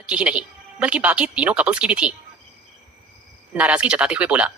की ही नहीं बल्कि बाकी तीनों कपल्स की भी थी। नाराजगी जताते हुए बोला,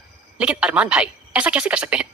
लेकिन अरमान भाई ऐसा कैसे कर सकते हैं?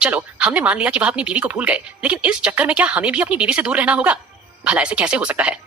चलो हमने मान लिया कि वह अपनी बीवी को भूल गए, लेकिन इस चक्कर में क्या हमें भी अपनी बीवी से दूर रहना होगा? भला ऐसे कैसे हो सकता है?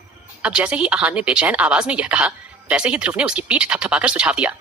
अब जैसे ही आहान ने बेचैन आवाज में यह कहा, वैसे ही ध्रुव ने उसकी पीठ थपथपाकर सुझाव दिया,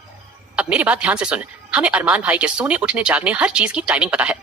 अब मेरी बात ध्यान से सुन, हमें अरमान भाई के सोने उठने जागने हर चीज की टाइमिंग पता है।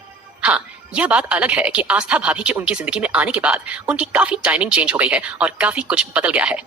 हाँ, यह बात अलग है कि आस्था भाभी के उनकी जिंदगी में आने के बाद उनकी काफी टाइमिंग चेंज हो गई है और काफी कुछ बदल गया है,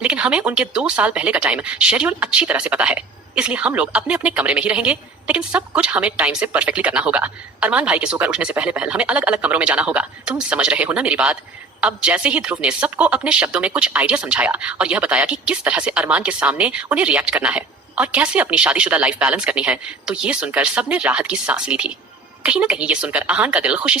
लेकिन हमें उनके 2 साल पहले का टाइम शेड्यूल अच्छी तरह से पता है। इसलिए हम लोग अपने अपने कमरे में ही रहेंगे, लेकिन सब कुछ हमें टाइम से परफेक्टली करना होगा। अरमान भाई के सोकर उठने से पहले पहले हमें अलग अलग कमरों में जाना होगा। तुम समझ रहे हो ना मेरी बात? अब जैसे ही ध्रुव ने सबको अपने शब्दों में कुछ आइडिया समझाया और यह बताया कि किस तरह से अरमान के सामने उन्हें रिएक्ट करना है और कैसे अपनी शादीशुदा लाइफ बैलेंस करनी है, तो ये सुनकर सबने राहत की सांस ली थी। कहीं ना कहीं ये सुनकर आहान का दिल खुशी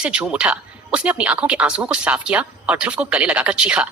से झूम उठा। उसने अपनी आंखों के आंसुओं को साफ किया और ध्रुव को गले लगाकर चीखा,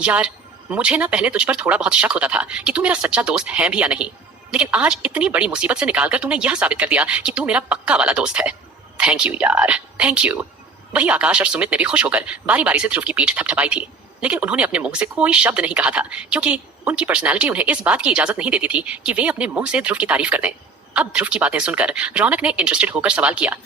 यार मुझे ना पहले तुझ पर थोड़ा बहुत शक होता था कि तू मेरा सच्चा दोस्त है भी या नहीं, लेकिन आज इतनी बड़ी मुसीबत से निकालकर तूने यह साबित कर दिया कि तू मेरा पक्का वाला दोस्त है। थैंक यू यार, थैंक यू। वही आकाश और सुमित ने भी खुश होकर बारी बारी से ध्रुव की पीठ थपथपाई थी, लेकिन उन्होंने अपने मुंह से कोई शब्द नहीं कहा था, क्योंकि उनकी पर्सनैलिटी उन्हें इस बात की इजाजत नहीं देती थी कि वे अपने मुंह से ध्रुव की तारीफ कर दें। अब ध्रुव की बातें सुनकर रौनक ने इंटरेस्टेड होकर सवाल किया,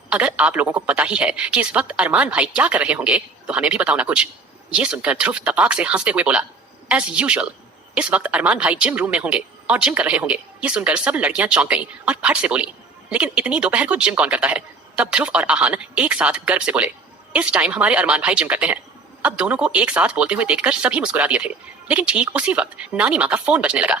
अगर आप लोगों को पता ही है कि इस वक्त अरमान भाई क्या कर रहे होंगे, तो हमें भी बताओ ना कुछ। ये सुनकर ध्रुव तपाक से हंसते हुए बोला, एज यूजुअल इस वक्त अरमान भाई जिम रूम में होंगे और जिम कर रहे होंगे। ये सुनकर सब लड़कियां चौंक गईं और फट से बोली, लेकिन इतनी दोपहर को जिम कौन करता है? तब ध्रुव और आहान एक साथ गर्व से बोले, इस टाइम हमारे अरमान भाई जिम करते हैं। अब दोनों को एक साथ बोलते हुए देखकर सभी मुस्कुरा दिए थे, लेकिन ठीक उसी वक्त नानी माँ का फोन बजने लगा।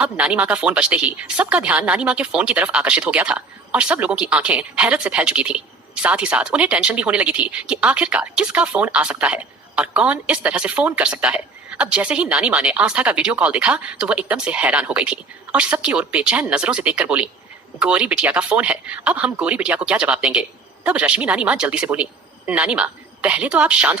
अब नानी माँ का फोन बजते ही सबका ध्यान नानी माँ के फोन की तरफ आकर्षित हो गया था और सब लोगों की आंखें हैरत से फैल चुकी थी। साथ ही साथ उन्हें टेंशन भी होने लगी थी कि आखिरकार किसका फोन आ सकता है और कौन इस तरह से फोन कर सकता है। अब जैसे ही नानी माँ ने आस्था का वीडियो कॉल देखा तो वह एकदम से हैरान हो गई थी और सबकी ओर बेचैन नजरों से देखकर बोली, गोरी बिटिया का फोन है, अब हम गोरी बिटिया को क्या जवाब देंगे? तब रश्मि नानी माँ जल्दी से बोली, नानी माँ पहले तो आप शांत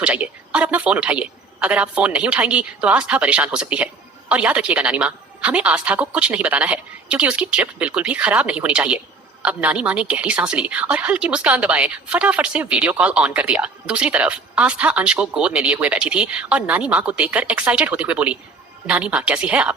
हो जाइए और अपना फोन उठाइए। अगर आप फोन नहीं उठाएंगी तो आस्था परेशान हो सकती है। और याद रखिएगा नानी माँ, हमें आस्था को कुछ नहीं बताना है, क्योंकि उसकी ट्रिप बिल्कुल भी खराब नहीं होनी चाहिए। अब नानी माँ ने गहरी सांस ली और हल्की मुस्कान दबाए फटाफट से वीडियो कॉल ऑन कर दिया। दूसरी तरफ आस्था अंश को गोद में लिए हुए बैठी थी और नानी माँ को देखकर एक्साइटेड होते हुए बोली, नानी माँ कैसी है आप?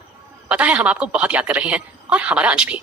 पता है हम आपको बहुत याद कर रहे हैं और हमारा अंश भी।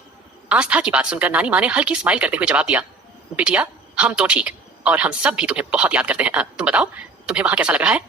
आस्था की बात सुनकर नानी माँ ने हल्की स्माइल करते हुए जवाब दिया, बिटिया हम तो ठीक और हम सब भी तुम्हें बहुत याद करते हैं। तुम बताओ तुम्हें वहां कैसा लग रहा है?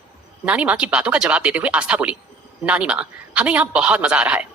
नानी माँ की बातों का जवाब देते हुए आस्था बोली, नानी माँ हमें यहाँ बहुत मजा आ रहा है।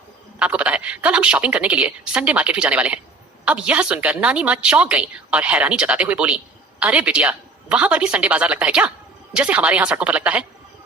आपको पता है कल हम शॉपिंग करने के लिए संडे मार्केट भी जाने वाले हैं। अब यह सुनकर नानी माँ चौंक गई और हैरानी जताते हुए बोली, अरे बिटिया वहां पर भी संडे बाजार लगता है क्या, जैसे हमारे यहाँ सड़कों पर लगता है?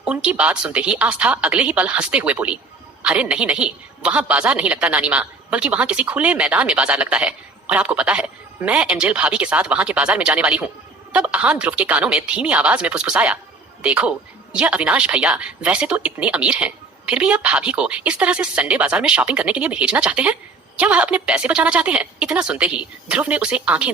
उनकी बात सुनते ही आस्था अगले ही पल हंसते हुए बोली, अरे नहीं नहीं, वहां बाजार नहीं लगता नानी माँ, बल्कि वहां किसी खुले मैदान में बाजार लगता है। और आपको पता है मैं एंजेल भाभी के साथ वहां के बाजार में जाने वाली हूँ। तब आहान ध्रुव के कानों में धीमी आवाज में फुसफुसाया, देखो यह अविनाश भैया वैसे तो इतने अमीर हैं, फिर भी अब भाभी को इस तरह से संडे बाजार में शॉपिंग करने के लिए भेजना चाहते हैं? क्या वह अपने पैसे बचाना चाहते हैं? इतना सुनते ही ध्रुव ने उसे आंखें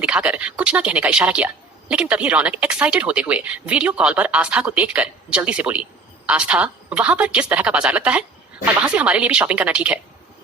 दिखाकर कुछ ना कहने का इशारा किया, लेकिन तभी रौनक एक्साइटेड होते हुए वीडियो कॉल पर आस्था को देखकर जल्दी से बोली, आस्था वहां पर किस तरह का बाजार लगता है और वहां से हमारे लिए भी शॉपिंग करना ठीक है?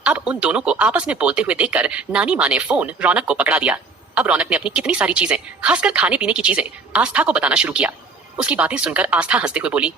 अब उन दोनों को आपस में बोलते हुए देखकर नानी माँ ने फोन रौनक को पकड़ा दिया। अब रौनक ने अपनी कितनी सारी चीजें, खासकर खाने पीने की चीजें, आस्था को बताना शुरू किया। उसकी बातें सुनकर आस्था हंसते हुए बोली,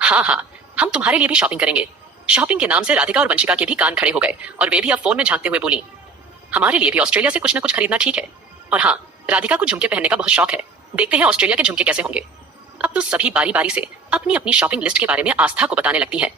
हाँ हाँ हम तुम्हारे लिए भी शॉपिंग करेंगे। शॉपिंग के नाम से राधिका और वंशिका के भी कान खड़े हो गए और वे भी अब फोन में झांकते हुए बोली, हमारे लिए भी ऑस्ट्रेलिया से कुछ ना कुछ खरीदना ठीक है। और हाँ राधिका को झुमके पहनने का बहुत शौक है, देखते हैं ऑस्ट्रेलिया के झुमके कैसे होंगे। अब तो सभी बारी बारी से अपनी अपनी शॉपिंग लिस्ट के बारे में आस्था को बताने लगती है।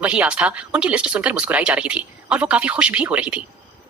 वही आस्था उनकी लिस्ट सुनकर मुस्कुराई जा रही थी और वो काफी खुश भी हो रही थी।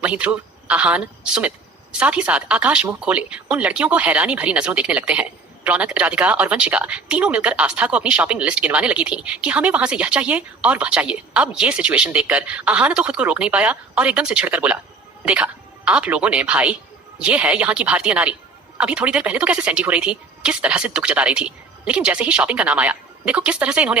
वहीं ध्रुव, आहान, सुमित, साथ ही साथ आकाश मुंह खोले उन लड़कियों को हैरानी भरी नजरों देखने लगते हैं। रौनक, राधिका और वंशिका तीनों मिलकर आस्था को अपनी शॉपिंग लिस्ट गिनवाने लगी थी कि हमें वहां से यह चाहिए और वह चाहिए। अब ये सिचुएशन देखकर आहान तो खुद को रोक नहीं पाया और एकदम से छिड़कर बोला, देखा आप लोगों ने भाई, ये है यहाँ की भारतीय नारी। अभी थोड़ी देर पहले तो कैसे सेंटी हो रही थी, किस तरह से दुख जता रही थी, लेकिन जैसे ही शॉपिंग का नाम आया देखो किस तरह से इन्होंने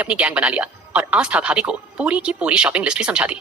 अपनी गैंग बना लिया और आस्था भाभी को पूरी की पूरी शॉपिंग लिस्ट भी समझा दी।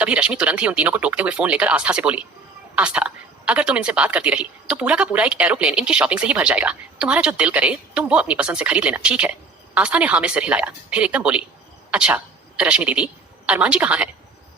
तभी रश्मि तुरंत ही उन तीनों को टोकते हुए फोन लेकर आस्था से बोली, आस्था अगर तुम इनसे बात करती रही तो पूरा का पूरा एक एरोप्लेन इनकी शॉपिंग से ही भर जाएगा। तुम्हारा जो दिल करे तुम वो अपनी पसंद से खरीद लेना, ठीक है? आस्था ने हाँ में सिर हिलाया, फिर एकदम बोली, अच्छा रश्मि दीदी अरमान जी कहाँ है?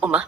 उम्मा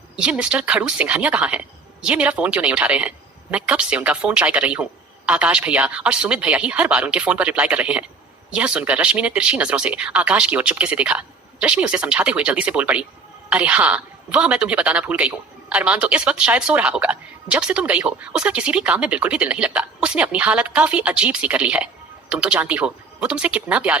ये मिस्टर खड़ूस सिंघानिया कहाँ है? ये मेरा फोन क्यों नहीं उठा रहे हैं? मैं कब से उनका फोन ट्राई कर रही हूँ। आकाश भैया और सुमित भैया ही हर बार उनके फोन पर रिप्लाई कर रहे हैं। यह सुनकर रश्मि ने तिरछी नजरों से आकाश की ओर चुपके से देखा। रश्मि उसे समझाते हुए जल्दी से बोल पड़ी, अरे हाँ, वह मैं तुम्हें बताना भूल गई हूँ। अरमान तो इस वक्त शायद सो रहा होगा। जब से तुम गई हो उसका किसी भी काम में बिल्कुल भी दिल नहीं लगता। उसने अपनी हालत काफी अजीब सी कर ली है। तुम तो जानती हो वो तुमसे कितना प्यार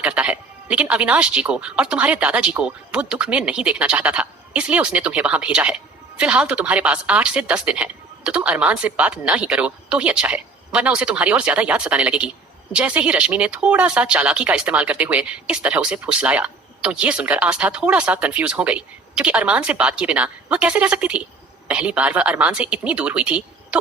करता है, लेकिन अविनाश जी को और तुम्हारे दादाजी को वो दुख में नहीं देखना चाहता था, इसलिए उसने तुम्हें वहां भेजा है। फिलहाल तो तुम्हारे पास 8 से 10 दिन है, तो तुम अरमान से बात ना ही करो तो ही अच्छा है, वरना उसे तुम्हारी और ज्यादा याद सताने लगेगी। जैसे ही रश्मि ने थोड़ा सा चालाकी का इस्तेमाल करते हुए इस तरह उसे फुसलाया, तो ये सुनकर आस्था थोड़ा सा कंफ्यूज हो गई, क्योंकि अरमान से बात किए बिना वह कैसे रह सकती थी। पहली बार वह अरमान से इतनी दूर हुई थी, तो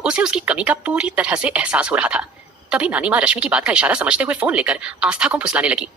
उसे उसकी कमी का पूरी तरह से एहसास हो रहा था। तभी नानी माँ रश्मि की बात का इशारा समझते हुए फोन लेकर आस्था को फुसलाने लगी।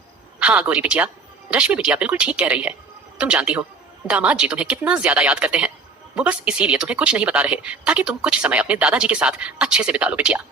हाँ गौरी बिटिया, रश्मि बिटिया बिल्कुल ठीक कह रही है। तुम जानती हो दामाद जी तुम्हें कितना ज्यादा याद करते हैं। वो बस इसीलिए तुम्हें कुछ नहीं बता रहे, ताकि तुम कुछ समय अपने दादाजी के साथ अच्छे से बिता लो बिटिया।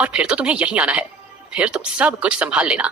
और फिर तो तुम्हें यहीं आना है, फिर तुम सब कुछ संभाल लेना।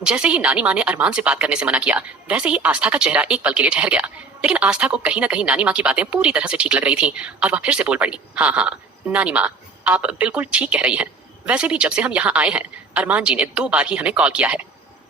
जैसे ही नानी माँ ने अरमान से बात करने से मना किया, वैसे ही आस्था का चेहरा एक पल के लिए ठहर गया। लेकिन आस्था को कहीं ना कहीं नानी माँ की बातें पूरी तरह से ठीक लग रही थी, और वह फिर से बोल पड़ी। हाँ हाँ नानी माँ, आप बिल्कुल ठीक कह रही हैं। वैसे भी जब से हम यहाँ आए हैं, अरमान जी ने 2 बार ही हमें कॉल किया है।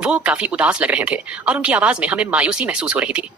वो काफी उदास लग रहे थे और उनकी आवाज में हमें मायूसी महसूस हो रही थी।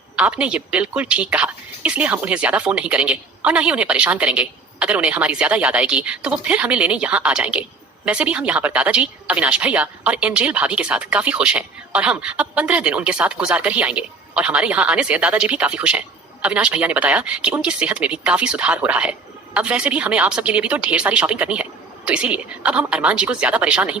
आपने ये बिल्कुल ठीक कहा, इसलिए हम उन्हें ज्यादा फोन नहीं करेंगे और ना ही उन्हें परेशान करेंगे। अगर उन्हें हमारी ज्यादा याद आएगी तो वो फिर हमें लेने यहाँ आ जाएंगे। वैसे भी हम यहाँ पर दादाजी, अविनाश भैया और एंजेल भाभी के साथ काफी खुश हैं, और हम अब 15 दिन उनके साथ गुजार कर ही आएंगे। और हमारे यहाँ आने से दादाजी भी काफी खुश हैं। अविनाश भैया ने बताया कि उनकी सेहत में भी काफी सुधार हो रहा है। अब वैसे भी हमें आप सबके लिए भी तो ढेर सारी शॉपिंग करनी है, तो इसीलिए अब हम अरमान जी को ज्यादा परेशान नहीं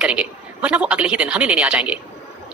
करेंगे, वरना वो अगले ही दिन हमें लेने आ जाएंगे।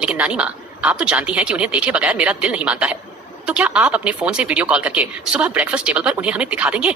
लेकिन नानी माँ, आप तो जानती हैं कि उन्हें देखे बगैर मेरा दिल नहीं मानता है, तो क्या आप अपने फोन से वीडियो कॉल करके सुबह ब्रेकफास्ट टेबल पर उन्हें हमें दिखा देंगे?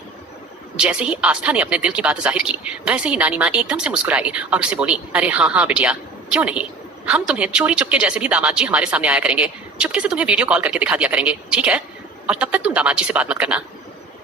जैसे ही आस्था ने अपने दिल की बात जाहिर की, वैसे ही नानी माँ एकदम से मुस्कुराई और उससे बोली, अरे हाँ हाँ बिटिया, क्यों नहीं, हम तुम्हें चोरी चुपके जैसे भी दामाद जी हमारे सामने आया करेंगे, चुपके से तुम्हें वीडियो कॉल करके दिखा दिया करेंगे, ठीक है? और तब तक तुम दामाद जी से बात मत करना,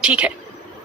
ठीक है?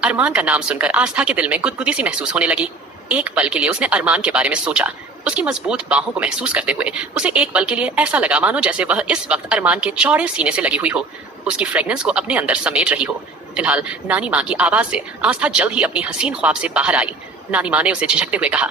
अरमान का नाम सुनकर आस्था के दिल में गुदगुदी सी महसूस होने लगी। एक पल के लिए उसने अरमान के बारे में सोचा। उसकी मजबूत बाहों को महसूस करते हुए उसे एक पल के लिए ऐसा लगा मानो जैसे वह इस वक्त अरमान के चौड़े सीने से लगी हुई हो, उसकी फ्रेग्रेंस को अपने अंदर समेट रही हो। फिलहाल नानी माँ की आवाज से आस्था जल्द ही अपनी हसीन ख्वाब से बाहर आई। नानी माँ ने उसे झिझकते हुए कहा,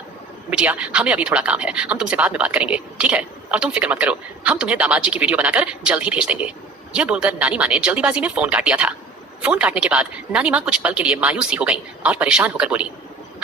बिटिया हमें अभी थोड़ा काम है, हम तुमसे बाद में बात करेंगे, ठीक है? और तुम फिक्र मत करो, हम तुम्हें दामाद जी की वीडियो बनाकर जल्द ही भेज देंगे। यह बोलकर नानी माँ ने जल्दीबाजी में फोन काट दिया था। फोन काटने के बाद नानी माँ कुछ पल के लिए मायूस सी हो गई और परेशान होकर बोली,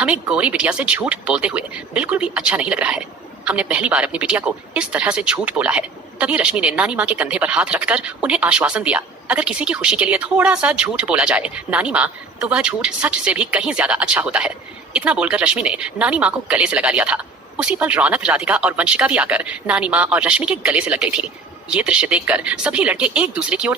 हमें गौरी बिटिया से झूठ बोलते हुए बिल्कुल भी अच्छा नहीं लग रहा है। हमने पहली बार अपनी बिटिया को इस तरह से झूठ बोला है। तभी रश्मि ने नानी माँ के कंधे पर हाथ रखकर उन्हें आश्वासन दिया, अगर किसी की खुशी के लिए थोड़ा सा झूठ बोला जाए नानी माँ, तो वह झूठ सच से भी कहीं ज्यादा अच्छा होता है। इतना बोलकर रश्मि ने नानी माँ को गले से लगा लिया था। उसी पल रौनक, राधिका और वंशिका भी आकर नानी माँ और रश्मि के गले से लग गई थी। ये दृश्य देखकर सभी लड़के एक दूसरे की ओर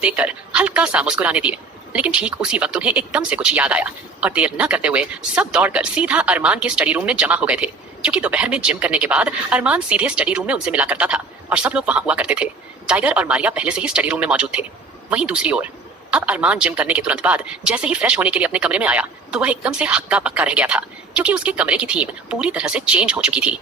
देखकर हल्का सा मुस्कुराने दिए। लेकिन ठीक उसी वक्त उन्हें एकदम से कुछ याद आया और देर न करते हुए सब दौड़कर सीधा अरमान के स्टडी रूम में जमा हो गए थे, क्योंकि दोपहर में जिम करने के बाद अरमान सीधे स्टडी रूम में उनसे मिला करता था और सब लोग वहां हुआ करते थे। टाइगर और मारिया पहले से ही स्टडी रूम में मौजूद थे। वहीं दूसरी ओर अब अरमान जिम करने के तुरंत बाद जैसे ही फ्रेश होने के लिए अपने कमरे में आया, तो वह एकदम से हक्का बक्का रह गया था, क्योंकि उसके कमरे की थीम पूरी तरह से चेंज हो चुकी थी।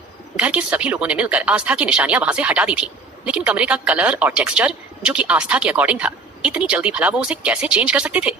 घर के सभी लोगों ने मिलकर आस्था की निशानियां वहां से हटा दी थी, लेकिन कमरे का कलर और टेक्सचर जो कि आस्था के अकॉर्डिंग था, इतनी जल्दी भला वो उसे कैसे चेंज कर सकते थे?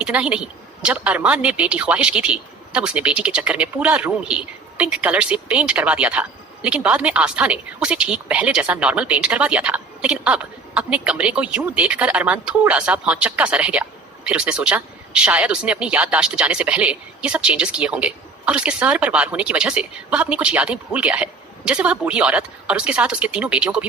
इतना ही नहीं, जब अरमान ने बेटी ख्वाहिश की थी, तब उसने बेटी के चक्कर में पूरा रूम ही पिंक कलर से पेंट करवा दिया था। लेकिन बाद में आस्था ने उसे ठीक पहले जैसा नॉर्मल पेंट करवा दिया था। लेकिन अब अपने कमरे को यूं देखकर अरमान थोड़ा सा भौंचक्का सा रह गया। फिर उसने सोचा, शायद उसने अपनी याददाश्त जाने से पहले ये सब चेंजेस किए होंगे, और उसके सर पर वार होने की वजह से वह अपनी कुछ यादें भूल गया है, जैसे वह बूढ़ी औरत और उसके साथ उसके 3 बेटियों को भी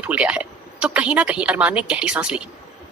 भूल गया है। तो कहीं ना कहीं अरमान ने गहरी सांस ली।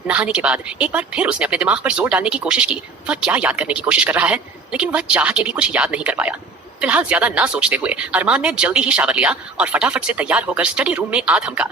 नहाने के बाद एक बार फिर उसने अपने दिमाग पर जोर डालने की कोशिश की, वह क्या याद करने की कोशिश कर रहा है, लेकिन वह चाह के भी कुछ याद नहीं कर पाया। फिलहाल ज्यादा ना सोचते हुए अरमान ने जल्दी ही शावर लिया और फटाफट से तैयार होकर स्टडी रूम में आ धमका।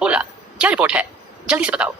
बोला, क्या रिपोर्ट है, जल्दी से बताओ।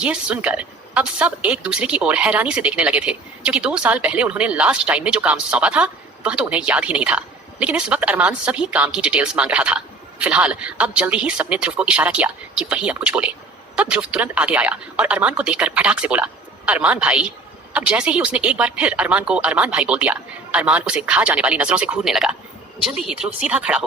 ये सुनकर अब सब एक दूसरे की ओर हैरानी से देखने लगे थे, क्योंकि 2 साल पहले उन्होंने लास्ट टाइम में जो काम सौंपा था वह तो उन्हें याद ही नहीं था। लेकिन इस वक्त अरमान सभी काम की डिटेल्स मांग रहा था। फिलहाल अब जल्दी ही सबने ध्रुव को इशारा किया कि वही अब कुछ बोले। तब ध्रुव तुरंत आगे आया और अरमान को देखकर फटाक से बोला, अरमान भाई। अब जैसे ही उसने एक बार फिर अरमान को अरमान भाई बोल दिया, अरमान उसे खा जाने वाली नजरों से घूरने लगा। जल्दी ही ध्रुव सीधा खड़ा हो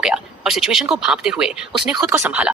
गया और सिचुएशन को भांपते हुए उसने खुद को संभाला